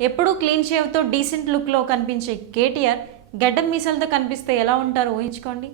ఎప్పుడూ clean షేవ్తో decent లుక్లో కనిపించే కేటీఆర్ గడ్డం మీసాలతో కనిపిస్తే ఎలా ఉంటారో ఊహించుకోండి.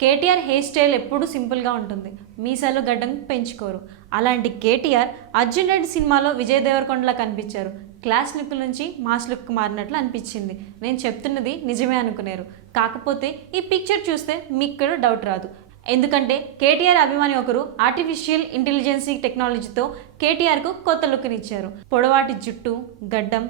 కేటీఆర్ హెయిర్ స్టైల్ ఎప్పుడూ సింపుల్గా ఉంటుంది, మీసాలు గడ్డం పెంచుకోరు. అలాంటి కేటీఆర్ అర్జున్ రెడ్డి సినిమాలో విజయ్ దేవరకొండలా కనిపించారు. క్లాస్ లుక్ నుంచి మాస్ లుక్ మారినట్లు అనిపించింది. నేను చెప్తున్నది నిజమే అనుకున్నారు. కాకపోతే ఈ పిక్చర్ చూస్తే మీకు కూడా డౌట్ రాదు. ఎందుకంటే కేటీఆర్ అభిమాని ఒకరు ఆర్టిఫిషియల్ ఇంటెలిజెన్స్ టెక్నాలజీతో కేటీఆర్కు కొత్త లుక్నిచ్చారు. పొడవాటి జుట్టు, గడ్డం,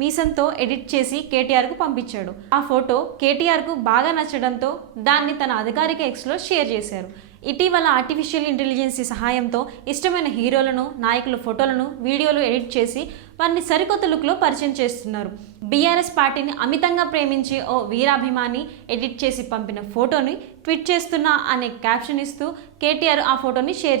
మీసంతో ఎడిట్ చేసి కేటీఆర్కు పంపించాడు. ఆ ఫోటో కేటీఆర్కు బాగా నచ్చడంతో దాన్ని తన అధికారిక ఎక్స్లో షేర్ చేశారు. ఇటీవల ఆర్టిఫిషియల్ ఇంటెలిజెన్స్ సహాయంతో ఇష్టమైన హీరోలను, నాయకుల ఫోటోలను, వీడియోలు ఎడిట్ చేసి వారిని సరికొత్త లుక్లో పరిచయం చేస్తున్నారు. బీఆర్ఎస్ పార్టీని అమితంగా ప్రేమించి ఓ వీరాభిమాని ఎడిట్ చేసి పంపిన ఫోటోని ట్వీట్ చేస్తున్నా అనే క్యాప్షన్ ఇస్తూ కేటీఆర్ ఆ ఫోటోని షేర్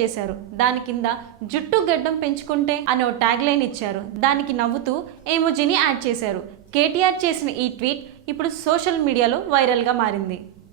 చేశారు. దాని కింద జుట్టు గడ్డం పెంచుకుంటే అనే ఓ ట్యాగ్ లైన్ ఇచ్చారు. దానికి నవ్వుతూ ఎమోజీని యాడ్ చేశారు. కేటీఆర్ చేసిన ఈ ట్వీట్ ఇప్పుడు సోషల్ మీడియాలో వైరల్గా మారింది.